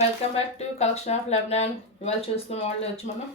Welcome back to collection of Lebanon. ఇవాళ చూస్తున్న model వచ్చి మనం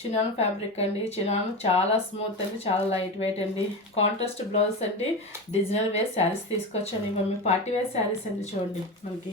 చినాన్ ఫ్యాబ్రిక్ అండి. చినాన్ చాలా స్మూత్ అండి, చాలా లైట్ వెయిట్ అండి. కాంట్రాస్ట్ బ్లౌజ్ అండి. డిజైనర్ వేర్ శారీస్ తీసుకొచ్చాను. ఇవన్నీ పార్టీ వేర్ శారీస్ అండి. చూడండి, మనకి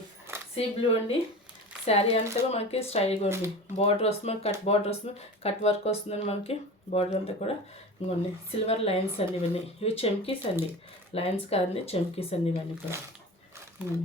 సీ బ్లూ అండి. శారీ అంతా మనకి స్టైల్గా ఉంది. బార్డర్ వస్తుంది, కట్ బార్డర్ వస్తుంది, కట్ వర్క్ వస్తుందండి. మనకి బార్డర్ అంతా కూడా ఇంకొన్ని సిల్వర్ లైన్స్ అండి. ఇవన్నీ ఇవి చెమ్కీస్ అండి, లైన్స్ కాదండి, చెమ్కీస్ అండి. ఇవన్నీ కూడా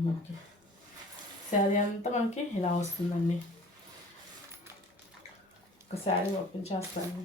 మనకి శారీ అంతా మనకి ఇలా వస్తుందండి. ఒక శారీ ఓపెన్ చేస్తాను.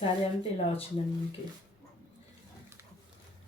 శారీ అంతా ఇలా వచ్చిందండి.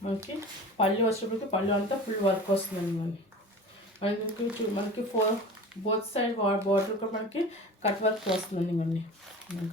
మనకి పళ్ళు వచ్చినప్పటికి పళ్ళు అంతా ఫుల్ వర్క్ వస్తుందండి. మనకి బోత్ సైడ్ బార్డర్ కూడా మనకి కట్ వర్క్ వస్తుందండి. ఇవన్నీ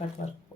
కట్ వర్క్.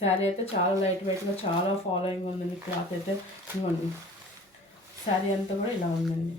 శారీ అయితే చాలా లైట్ వెయిట్గా, చాలా ఫాలోయింగ్ ఉందండి. క్లాత్ అయితే ఇవ్వండి. శారీ అంతా కూడా ఇలా ఉందండి.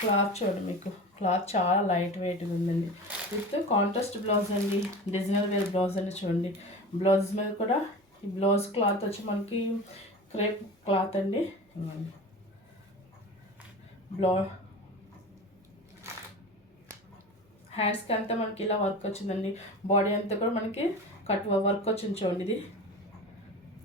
క్లాత్ చూడండి, మీకు క్లాత్ చాలా లైట్ వెయిట్గా ఉందండి. విత్ కాంట్రాస్ట్ బ్లౌజ్ అండి, డిజైనర్ వేర్ బ్లౌజ్ అండి. చూడండి, బ్లౌజ్ మీద కూడా ఈ బ్లౌజ్ క్లాత్ వచ్చి మనకి క్రేప్ క్లాత్ అండి. హ్యాండ్స్కి అంతా మనకి ఇలా వర్క్ వచ్చిందండి. బాడీ అంతా కూడా మనకి కట్ వర్క్ వచ్చింది. చూడండి, ఇది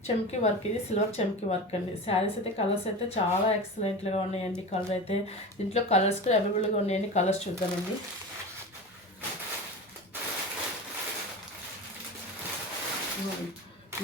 చెమ్కి వర్క్, ఇది సిల్వర్ చెమ్కి వర్క్ అండి. శారీస్ అయితే కలర్స్ అయితే చాలా ఎక్సలెంట్గా ఉన్నాయండి. కలర్ అయితే దీంట్లో కలర్స్ కూడా అవైలబుల్గా ఉన్నాయండి. కలర్స్ చూద్దామండి.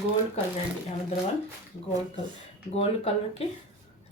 గోల్డ్ కలర్ అండి, అనదర్ వన్ గోల్డ్ కలర్కి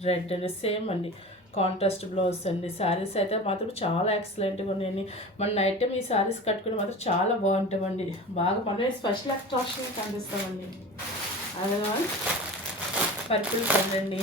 రెడ్ అండి, సేమ్ అండి. కాంట్రాస్ట్ బ్లౌజ్ అండి. శారీస్ అయితే మాత్రం చాలా ఎక్సలెంట్గా ఉన్నాయండి. మన నైట్ టైం ఈ శారీస్ కట్టుకుని మాత్రం చాలా బాగుంటామండి. బాగా మనమే స్పెషల్ అట్రాక్షన్ కనిపిస్తామండి. అలాగా పర్పుల్ కలర్ అండి.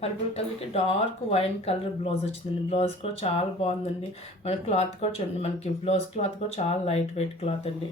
పర్పుల్ కలర్కి డార్క్ వైన్ కలర్ బ్లౌజ్ వచ్చిందండి. బ్లౌజ్ కూడా చాలా బాగుందండి. మన క్లాత్ కూడా చూడండి, మనకి బ్లౌజ్ క్లాత్ కూడా చాలా లైట్ వెయిట్ క్లాత్ అండి.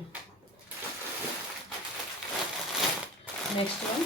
నెక్స్ట్ వన్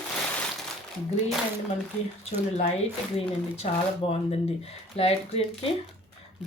గ్రీన్ అండి. మనకి చూడండి, లైట్ గ్రీన్ అండి, చాలా బాగుందండి. లైట్ గ్రీన్కి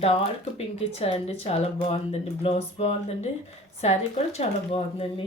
డార్క్ పింక్ ఇచ్చారండి, చాలా బాగుందండి. బ్లౌజ్ బాగుందండి, శారీ కూడా చాలా బాగుందండి.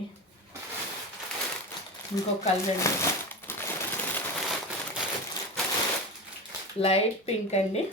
ఇంకొక కలర్ అండి, లైట్ పింక్ అండి.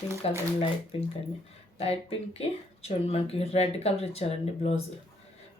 పింక్ కలర్ అండి, లైట్ పింక్ అండి. లైట్ పింక్కి చూడండి, మనకి రెడ్ కలర్ ఇచ్చారండి. బ్లౌజ్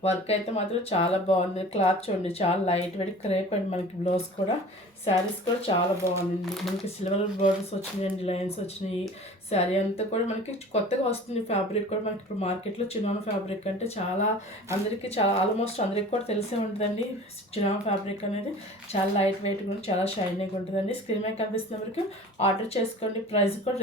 వర్క్ అయితే మాత్రం చాలా బాగుంది. క్లాత్ చూడండి, చాలా లైట్ వెయిట్ క్రేప్ అండి. మనకి బ్లౌజ్ కూడా, శారీస్ కూడా చాలా బాగుందండి. మనకి సిల్వర్ బోర్డర్స్ వచ్చినాయండి, లైన్స్ వచ్చినాయి. శారీ అంతా కూడా మనకి కొత్తగా వస్తుంది. ఫ్యాబ్రిక్ కూడా మనకి ఇప్పుడు మార్కెట్లో చినాన్ ఫ్యాబ్రిక్ అంటే చాలా అందరికీ, చాలా ఆల్మోస్ట్ అందరికీ కూడా తెలిసే ఉంటుందండి. చినాన్ ఫ్యాబ్రిక్ అనేది చాలా లైట్ వెయిట్గా ఉంటుంది, చాలా షైనింగ్గా ఉంటుందండి. స్క్రీన్ మీద కనిపిస్తున్న వరకు ఆర్డర్ చేసుకోండి. ప్రైస్ కూడా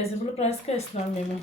రీజనబుల్ ప్రైస్కే ఇస్తున్నాం మేము.